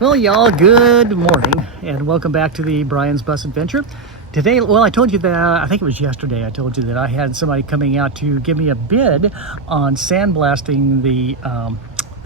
Well, y'all, good morning and welcome back to the Brian's Bus Adventure. Today, well, I told you that, I think it was yesterday, I told you that I had somebody coming out to give me a bid on sandblasting the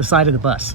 side of the bus.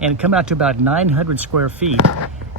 And it come out to about 900 square feet.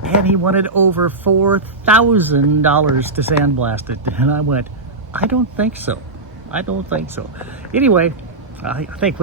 And he wanted over $4,000 to sandblast it. And I went, I don't think so. I don't think so. Anyway, I think,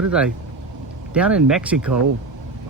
down in Mexico,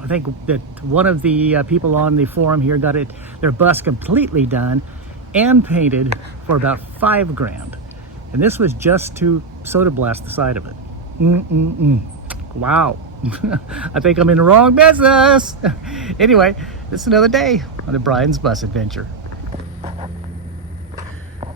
I think that one of the people on the forum here got their bus completely done and painted for about $5,000. And this was just to soda blast the side of it. Wow. I think I'm in the wrong business. Anyway, it's another day on the Brian's Bus Adventure.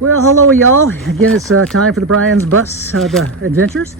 Well, hello y'all. Again, it's time for the Brian's Bus Adventures.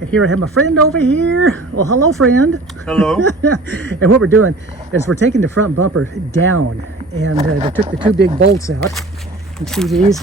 And here I have my friend over here. Well, hello, friend. Hello. And what we're doing is we're taking the front bumper down, and they took the two big bolts out. You see these?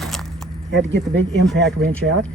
Had to get the big impact wrench out,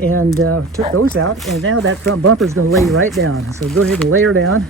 and took those out. And now that front bumper is going to lay right down. So go ahead and lay her down,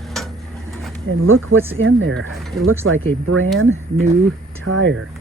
and look what's in there. It looks like a brand new tire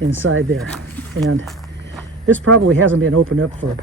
inside there, and this probably hasn't been opened up for,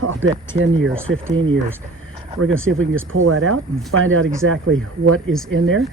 I'll bet 10 years, 15 years. We're going to see if we can just pull that out and find out exactly what is in there.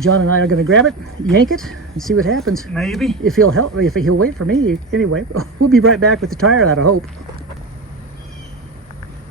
John and I are going to grab it, yank it, and see what happens. Maybe. If he'll help me, if he'll wait for me. Anyway, we'll be right back with the tire out, I hope.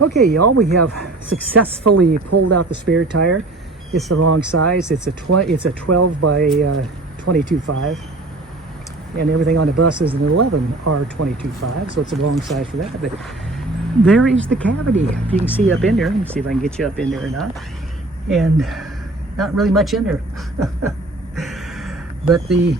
Okay, y'all, we have successfully pulled out the spare tire. It's the wrong size. It's a 12 by 22.5. And everything on the bus is an 11 R22.5, so it's the wrong size for that. But there is the cavity. If you can see up in there, let me see if I can get you up in there or not. And not really much in there. But the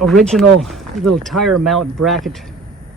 original little tire mount bracket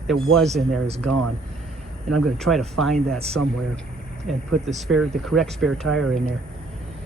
that was in there is gone. And I'm going to try to find that somewhere and put the correct spare tire in there.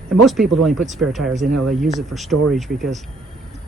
And most people don't even put spare tires in there. They use it for storage because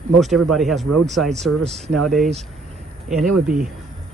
most everybody has roadside service nowadays. And it would be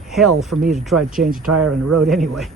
hell for me to try to change a tire on the road anyway.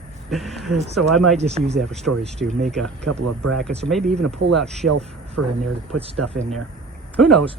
So I might just use that for storage too, make a couple of brackets or maybe even a pull-out shelf for in there to put stuff in there. Who knows?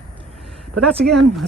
But that's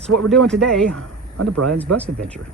what we're doing today on the Brian's Bus Adventure.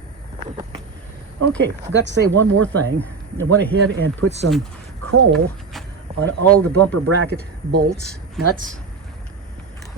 Okay, I forgot to say one more thing. I went ahead and put some coal on all the bumper bracket bolts, nuts,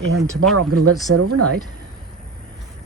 and tomorrow I'm going to let it set overnight.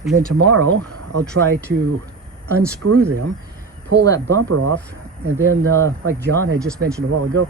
And then tomorrow I'll try to unscrew them, pull that bumper off, and then like John had just mentioned a while ago,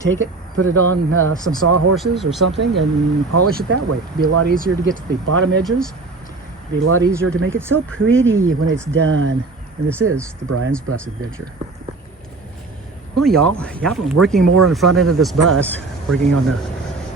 take it, put it on some sawhorses or something and polish it that way. It'd be a lot easier to get to the bottom edges. It'd be a lot easier to make it so pretty when it's done. And this is the Brian's Bus Adventure. Well, y'all, I've been working more on the front end of this bus, working on the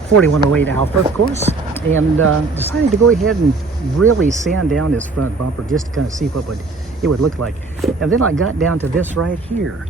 4108 Alpha, of course, and decided to go ahead and really sand down this front bumper just to kind of see what it would look like. And then I got down to this right here.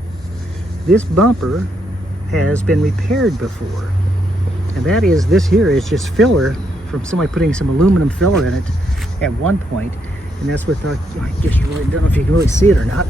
This bumper has been repaired before, and that is, this here is just filler from somebody putting some aluminum filler in it at one point, and that's what I guess you really don't know if you can really see it or not,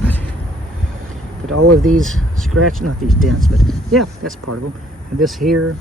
but all of these scratch, not these dents, but yeah, that's part of them. And this here,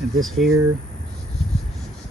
and this here,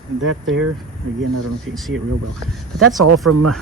and that there. Again, I don't know if you can see it real well, but that's all from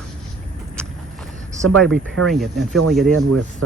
somebody repairing it and filling it in with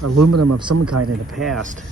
aluminum of some kind in the past.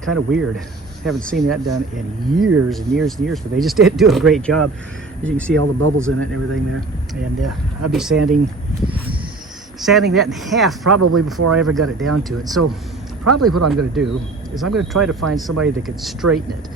Kind of weird. Haven't seen that done in years and years and years, but they just didn't do a great job. As you can see, all the bubbles in it and everything there. And I'll be sanding that in half probably before I ever got it down to it. So probably what I'm going to do is I'm going to try to find somebody that can straighten it.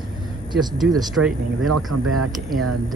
Just do the straightening, and then I'll come back and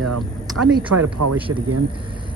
I may try to polish it again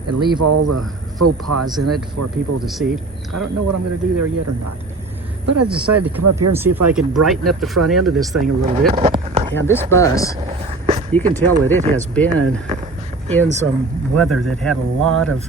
and leave all the faux pas in it for people to see. I don't know what I'm going to do there yet or not. But I decided to come up here and see if I can brighten up the front end of this thing a little bit. And this bus, you can tell that it has been in some weather that had a lot of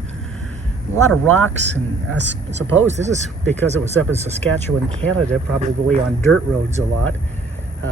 rocks, and I suppose this is because it was up in Saskatchewan, Canada, probably on dirt roads a lot,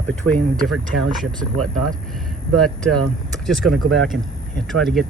between different townships and whatnot. But just going to go back and try to get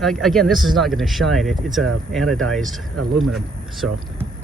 again, this is not going to shine. It's a anodized aluminum, so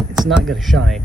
it's not going to shine.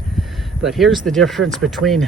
But here's the difference between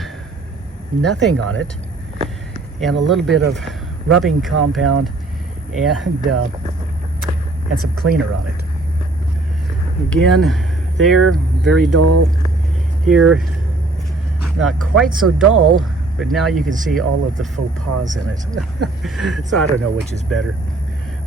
nothing on it and a little bit of rubbing compound and some cleaner on it. Again, there, very dull. Here, not quite so dull, but now you can see all of the faux pas in it. So I don't know which is better,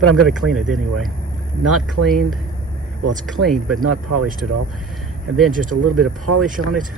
but I'm going to clean it anyway. Not cleaned, well, it's cleaned, but not polished at all. And then just a little bit of polish on it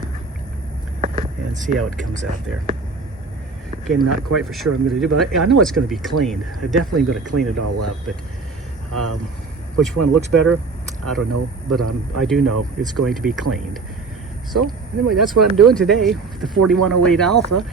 and see how it comes out there. Again, not quite for sure I'm going to do, but I know it's going to be cleaned. I definitely am going to clean it all up, but which one looks better, I don't know, but I do know it's going to be cleaned. So anyway, that's what I'm doing today with the 4108 Alpha,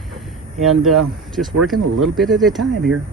and just working a little bit at a time here.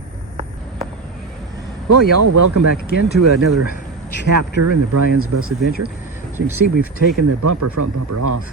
Well, y'all, welcome back again to another chapter in the Brian's Bus Adventure. So you can see we've taken the front bumper off.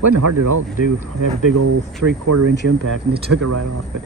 Wasn't hard at all to do. I had a big old 3/4 inch impact and they took it right off, but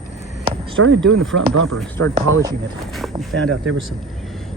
started doing the front bumper, started polishing it, and found out there were some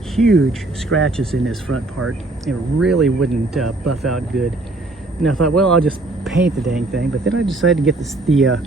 huge scratches in this front part. It really wouldn't buff out good. And I thought, well, I'll just paint the dang thing, but then I decided to get the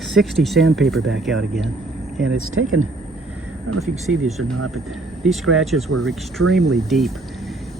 60 sandpaper back out again, and it's taken, I don't know if you can see these or not, but these scratches were extremely deep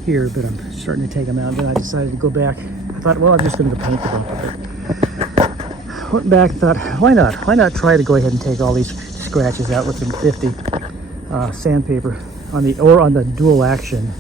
here, but I'm starting to take them out. Then I decided to go back. I thought, well, I'm just going to go paint the bumper. Went back and thought, why not? Why not try to go ahead and take all these scratches out with the 50 sandpaper on the dual action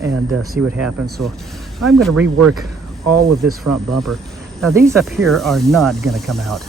and see what happens. So I'm going to rework all of this front bumper. Now these up here are not going to come out.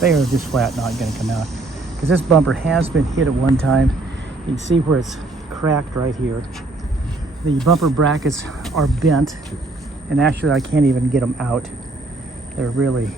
They are just flat not going to come out because this bumper has been hit at one time. You can see where it's cracked right here. The bumper brackets are bent, and actually I can't even get them out. They're really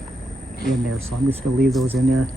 in there, so I'm just going to leave those in there.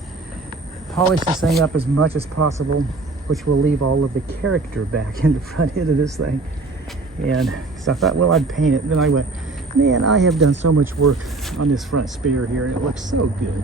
Polish this thing up as much as possible, which will leave all of the character back in the front end of this thing. And so I thought, well, I'd paint it. And then I went, man, I have done so much work on this front spare here, and it looks so good.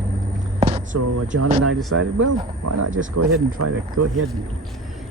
So John and I decided, well, why not just go ahead and try to go ahead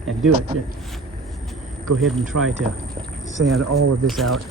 and do it. Go ahead and try to sand all of this out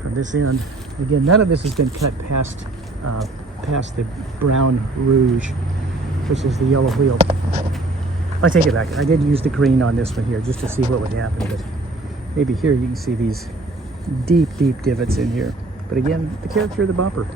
from this end. Again, none of this has been cut past the brown rouge, which is the yellow wheel. I take it back. I did use the green on this one here just to see what would happen, but maybe here you can see these deep divots in here. But again, the character of the bumper.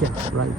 Yeah, right.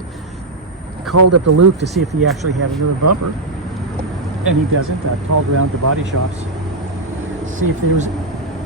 Called up to Luke to see if he actually had another bumper, and he doesn't. I called around to body shops to see if there was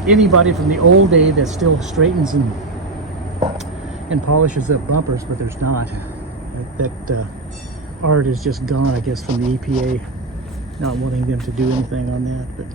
anybody from the old day that still straightens and polishes up bumpers, but there's not. That art is just gone, I guess, from the EPA not wanting them to do anything on that. But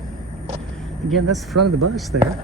again, that's the front of the bus there.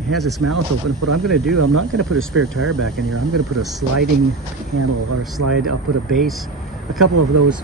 It has its mouth open. What I'm going to do, I'm not going to put a spare tire back in here. I'm going to put a sliding panel or I'll put a base, a couple of those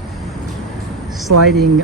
sliding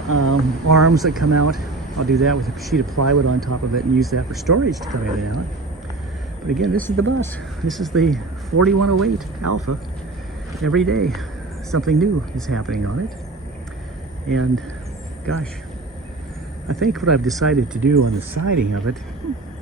arms that come out. I'll do that with a sheet of plywood on top of it and use that for storage to come in and out. But again, this is the bus. This is the 4108 Alpha. Every day something new is happening on it. And gosh, I think what I've decided to do on the siding of it,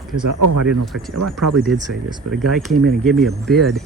because I didn't know if I probably did say this, but a guy came in and gave me a bid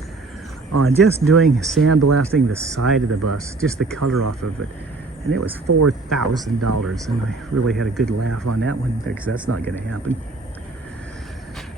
on just doing sandblasting the side of the bus, just the color off of it. And it was $4,000, and I really had a good laugh on that one because that's not going to happen.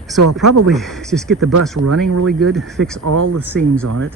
So I'll probably just get the bus running really good, fix all the seams on it,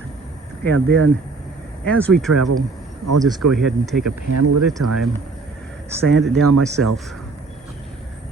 and then as we travel, I'll just go ahead and take a panel at a time, sand it down myself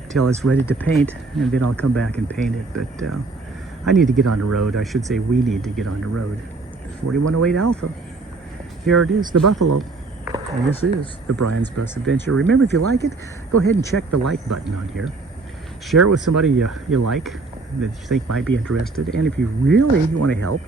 until it's ready to paint, and then I'll come back and paint it. But I need to get on the road. I should say we need to get on the road. 4108 Alpha. Here it is, the Buffalo. And this is the Brian's Bus Adventure. Remember, if you like it, go ahead and check the like button on here. Share it with somebody you like that you think might be interested. And if you really want to help,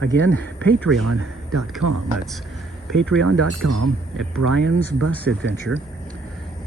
again, patreon.com. That's patreon.com at Brian's Bus Adventure.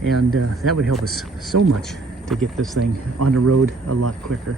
And that would help us so much to get this thing on the road a lot quicker.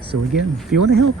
So again, if you want to help,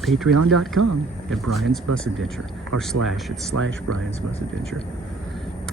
patreon.com at Brian's Bus Adventure, or /, it's /Brian's Bus Adventure.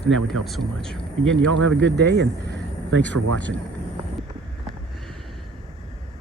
And that would help so much. Again, y'all have a good day, and thanks for watching.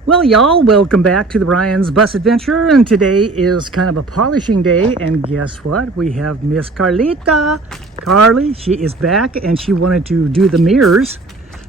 Well, y'all, welcome back to the Brian's Bus Adventure, and today is kind of a polishing day, and guess what? We have Miss Carlita, Carli. She is back, and she wanted to do the mirrors,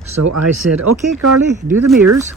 so I said, okay, Carli, do the mirrors.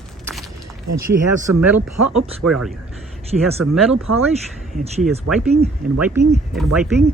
And she has some metal oops, where are you? She has some metal polish, and she is wiping and wiping and wiping.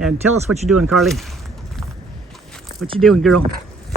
And tell us what you're doing, Carli. What you doing, girl?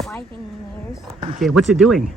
Wiping the mirrors. Okay, what's it doing?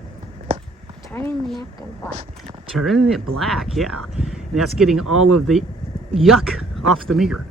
Turning the napkin black. Turning it black, yeah. And that's getting all of the yuck off the mirror.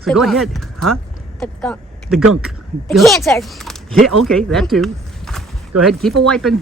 So The go gunk. ahead, huh? The gunk. The gunk. The Gunk. cancer. Yeah, okay, that too. Go ahead, keep it wiping.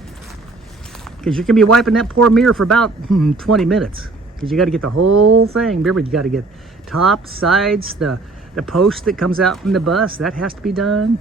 Because you can be wiping that poor mirror for about 20 minutes. Because you got to get the whole thing. Remember, you got to get top, sides, the post that comes out from the bus. That has to be done.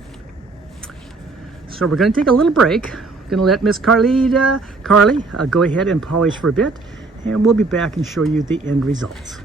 So we're going to take a little break. Going to let Miss Carli go ahead and polish for a bit, and we'll be back and show you the end results.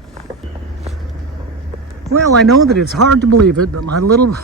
Well, I know that it's hard to believe it, but my little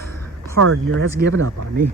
partner has given up on me.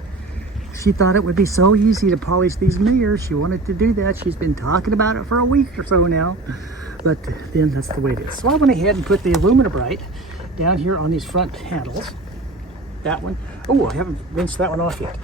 She thought it would be so easy to polish these mirrors. She wanted to do that. She's been talking about it for a week or so now, but then that's the way it is. So I went ahead and put the Aluminum-Brite down here on these front handles. That one. Oh, I haven't rinsed that one off yet.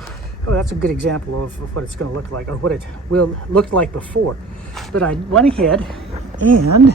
Oh, that's a good example of what it's going to look like, or what it will look like before. But I went ahead and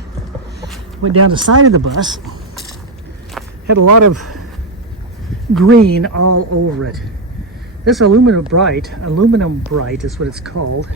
went down the side of the bus. Had a lot of green all over it. This Aluminum-Brite is what it's called,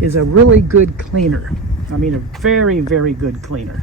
is a really good cleaner. I mean, a very, very good cleaner.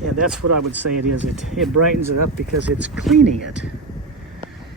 Yeah, that's what I would say it is. It brightens it up because it's cleaning it.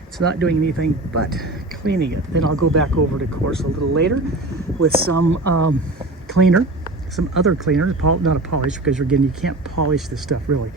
It's not doing anything but cleaning it. Then I'll go back over it, of course, a little later with some cleaner, some other cleaner, not a polish, because again, you can't polish this stuff really.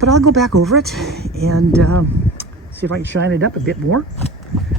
But I'll go back over it and see if I can shine it up a bit more.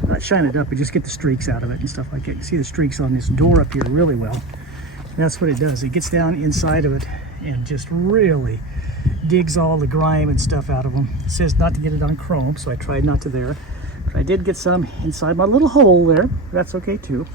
Not shine it up, but just get the streaks out of it and stuff like that. You can see the streaks on this door up here really well. And that's what it does. It gets down inside of it and just really digs all the grime and stuff out of them. It says not to get it on chrome, so I tried not to there. But I did get some inside my little hole there. That's okay too.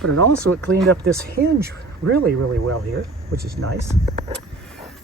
But it cleaned up this hinge really, really well here, which is nice.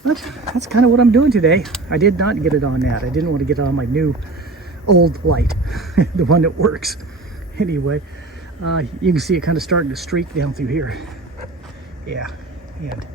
But that's kind of what I'm doing today. I did not get it on that. I didn't want to get it on my new old light, the one that works. Anyway, you can see it kind of starting to streak down through here. Yeah, and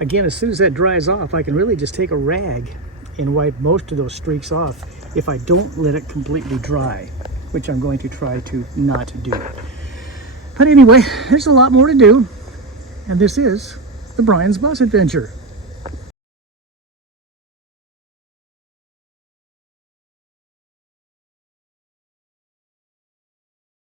again, as soon as that dries off, I can really just take a rag and wipe most of those streaks off if I don't let it completely dry, which I'm going to try to not do. But anyway, there's a lot more to do, and this is the Brian's Bus Adventure.